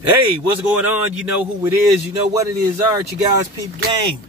Hey, what's going on? You know who it is. You know what it is. All right, you guys, peep game.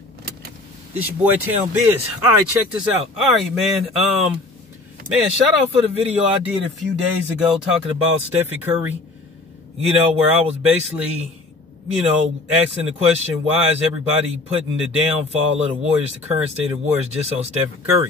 This your boy Town Biz. All right, check this out. All right, man. Man, shout out for the video I did a few days ago talking about Steve Kerr. You know, where I was basically, you know, asking the question, why is everybody putting the downfall of the Warriors, the current state of the Warriors, just on Steve Kerr?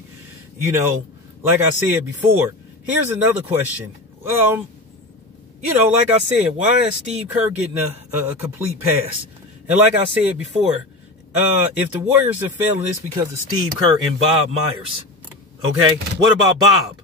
You know, like I said before, here's another question. You know, like I said, why is Steve Kerr getting a complete pass? And like I said before, if the Warriors are failing, it's because of Steve Kerr and Bob Myers. Okay? What about Bob?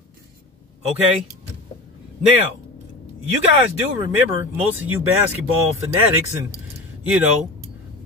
Okay? Now, you guys do remember, most of you basketball fanatics and, you know,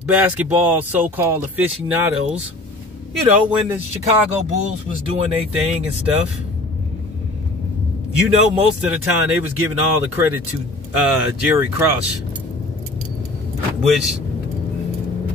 basketball so-called aficionados, you know, when the Chicago Bulls was doing their thing and stuff, you know, most of the time they was giving all the credit to Jerry Krause, which,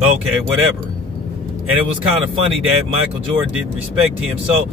okay, whatever. And it was kind of funny that Michael Jordan didn't respect him. So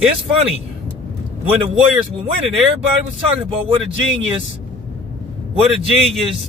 it's funny, when the Warriors were winning, everybody was talking about what a genius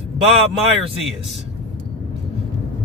Bob Myers is.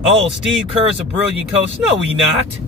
Oh, Steve Kerr's a brilliant coach. No, he not.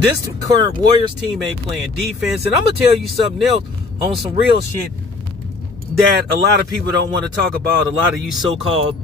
This current Warriors team ain't playing defense. And I'm going to tell you something else on some real shit that a lot of people don't want to talk about. A lot of you so-called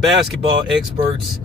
basketball experts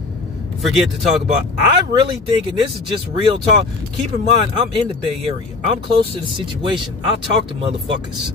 forget to talk about. I really think, and this is just real talk, keep in mind, I'm in the Bay Area. I'm close to the situation. I'll talk to motherfuckers.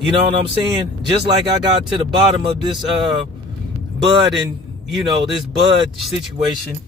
You know what I'm saying? Just like I got to the bottom of this Bud and, you know, this Bud situation.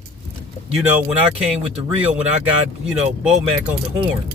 You know, when I came with the reel, when I got, you know, Bomac on the horn.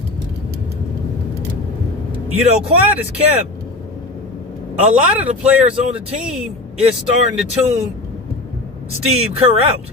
You know, quiet as kept, a lot of the players on the team is starting to tune Steve Kerr out.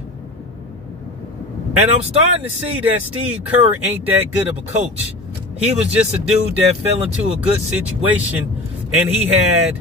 And I'm starting to see that Steve Kerr ain't that good of a coach. He was just a dude that fell into a good situation and he had,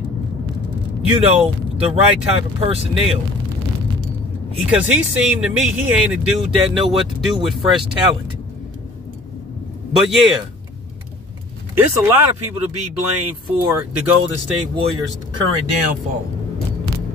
you know, the right type of personnel. Because he seemed to me, he ain't a dude that know what to do with fresh talent. But yeah, it's a lot of people to be blamed for the Golden State Warriors' current downfall.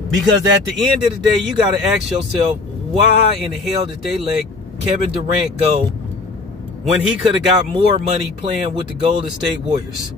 Because at the end of the day, you got to ask yourself, why in the hell did they let Kevin Durant go when he could have got more money playing with the Golden State Warriors?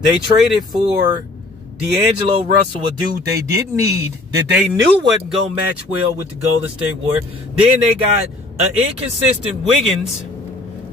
They traded for D'Angelo Russell, a dude they didn't need, that they knew wasn't going to match well with the Golden State Warriors. Then they got an inconsistent Wiggins.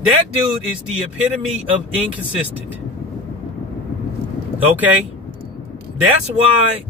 That dude is the epitome of inconsistent. Okay? That's why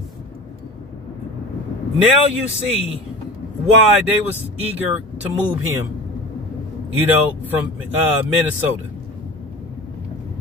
now you see why they was eager to move him, you know, from Minnesota.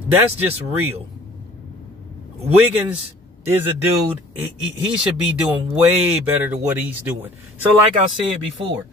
That's just real. Wiggins is a dude, he should be doing way better than what he's doing. So like I said before,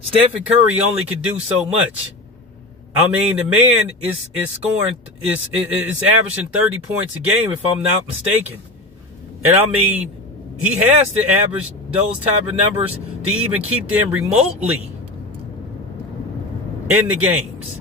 Stephen Curry only can do so much. I mean, the man is scoring, is averaging 30 points a game, if I'm not mistaken. And I mean, he has to average those type of numbers to even keep them remotely in the games.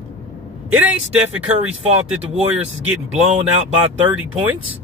It ain't Stephen Curry's fault that the Warriors is getting blown out by 30 points.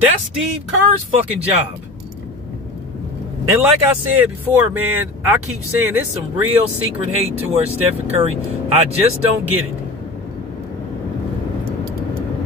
That's Steve Kerr's fucking job. And like I said before, man, I keep saying there's some real secret hate towards Stephen Curry. I just don't get it.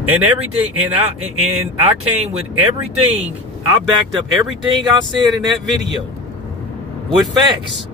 And everything, and I came with everything. I backed up everything I said in that video with facts.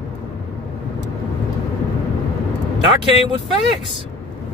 I came with facts.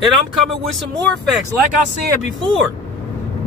And I'm coming with some more facts. Like I said before,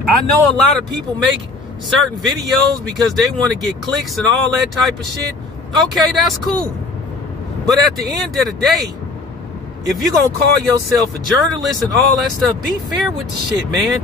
I know a lot of people make certain videos because they want to get clicks and all that type of shit. Okay, that's cool. But at the end of the day, if you're going to call yourself a journalist and all that stuff, be fair with the shit, man.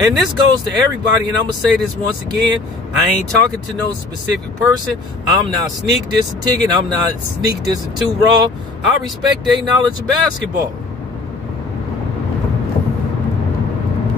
And this goes to everybody, and I'm going to say this once again. I ain't talking to no specific person. I'm not sneak dissing Ticket. I'm not sneak dissing Too Raw. I respect their knowledge of basketball.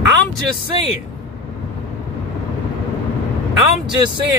I'm just saying,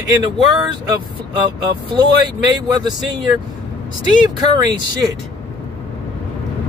in the words of Floyd Mayweather Sr., Steve Kerr ain't shit.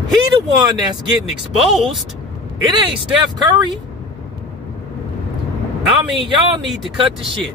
He the one that's getting exposed. It ain't Steph Curry. I mean, y'all need to cut the shit.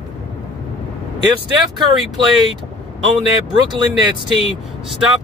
If Steph Curry played on that Brooklyn Nets team, stop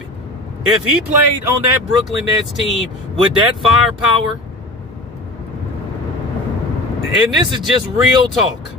it. If he played on that Brooklyn Nets team with that firepower, and this is just real talk,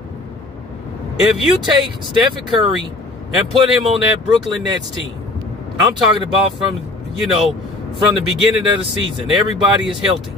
if you take Stephen Curry and put him on that Brooklyn Nets team, I'm talking about from the beginning of the season, everybody is healthy.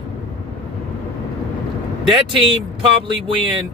That team probably win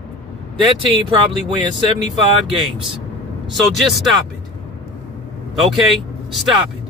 75 games. So just stop it. Okay? Stop it.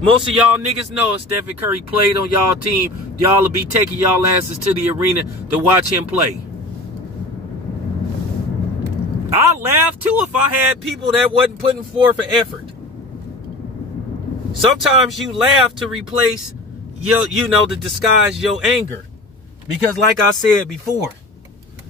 Most of y'all niggas know if Stephen Curry played on y'all team, y'all will be taking y'all asses to the arena to watch him play. I'd laugh too if I had people that wasn't putting forth an effort. Sometimes you laugh to replace to disguise your anger. Because like I said before,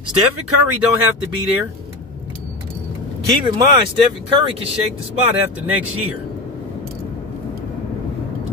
Stephen Curry don't have to be there. Keep in mind, Stephen Curry can shake the spot after next year.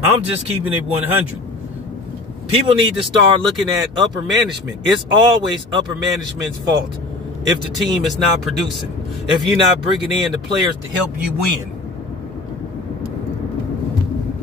I'm just keeping it 100. People need to start looking at upper management. It's always upper management's fault if the team is not producing. If you're not bringing in the players to help you win.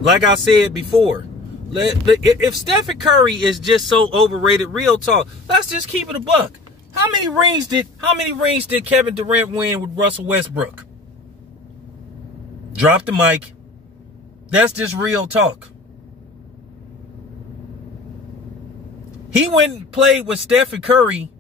Like I said before, if Stephen Curry is just so overrated, real talk, let's just keep it a buck. How many rings did Kevin Durant win with Russell Westbrook? Drop the mic. That's just real talk. He went and played with Stephen Curry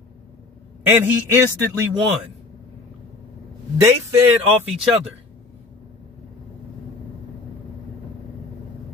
and he instantly won. They fed off each other.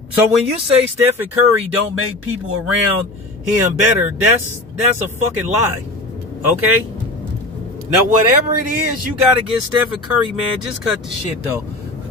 So when you say Stephen Curry don't make people around him better, that's a fucking lie. Okay? Now, whatever it is, you got to get Stephen Curry, man. Just cut the shit, though.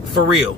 For real.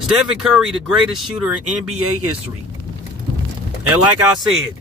Stephen Curry, the greatest shooter in NBA history. And like I said,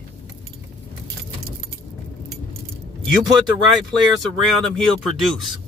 you put the right players around him, he'll produce.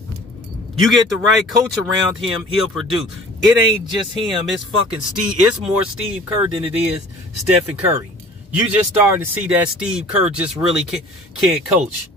You get the right coach around him, he'll produce. It ain't just him. It's fucking Steve. It's more Steve Kerr than it is Stephen Curry. You just starting to see that Steve Kerr just really can't coach.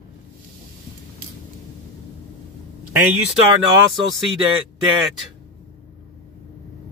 And you starting to also see that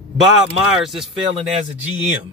Bob Myers is failing as a GM.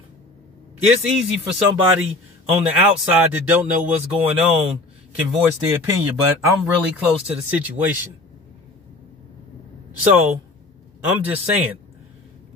It's easy for somebody on the outside that don't know what's going on can voice their opinion, but I'm really close to the situation. So, I'm just saying,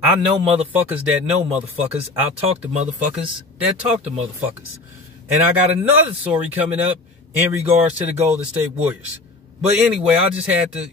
I know motherfuckers that know motherfuckers. I'll talk to motherfuckers that talk to motherfuckers. And I got another story coming up in regards to the Golden State Warriors. But anyway, I just had to,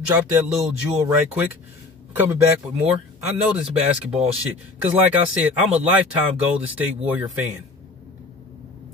drop that little jewel right quick. Coming back with more. I know this basketball shit. Because like I said, I'm a lifetime Golden State Warrior fan.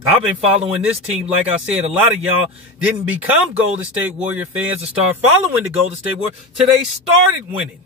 I've been following this team. Like I said, a lot of y'all didn't become Golden State Warrior fans and start following the Golden State Warriors till they started winning.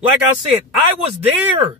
Like I said, I was there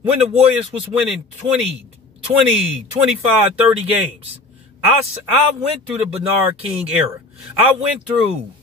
when the Warriors was winning 20, 25, 30 games. I went through the Bernard King era. I went through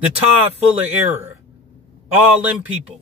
the Todd Fuller era. All them people.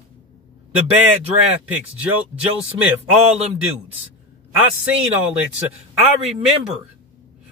The bad draft picks. Joe Smith. All them dudes. I seen all that stuff. I remember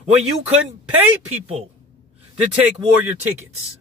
when you couldn't pay people to take Warrior tickets.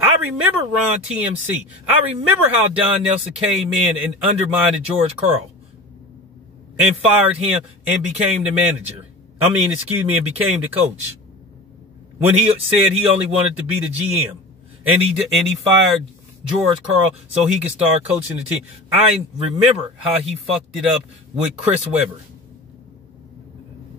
I remember Ron TMC. I remember how Don Nelson came in and undermined George Karl and fired him and became the manager. And became the coach. When he said he only wanted to be the GM. And he fired George Karl so he could start coaching the team. I remember how he fucked it up with Chris Webber.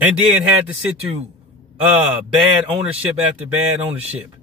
And then had to sit through bad ownership after bad ownership.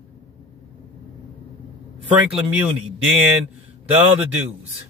Franklin Muni, then the other dudes.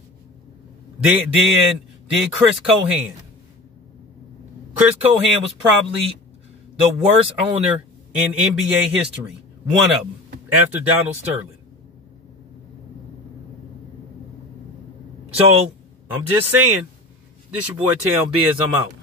Then Chris Cohan. Chris Cohan was probably the worst owner in NBA history. One of them, after Donald Sterling. So, I'm just saying, this your boy Town Biz, I'm out.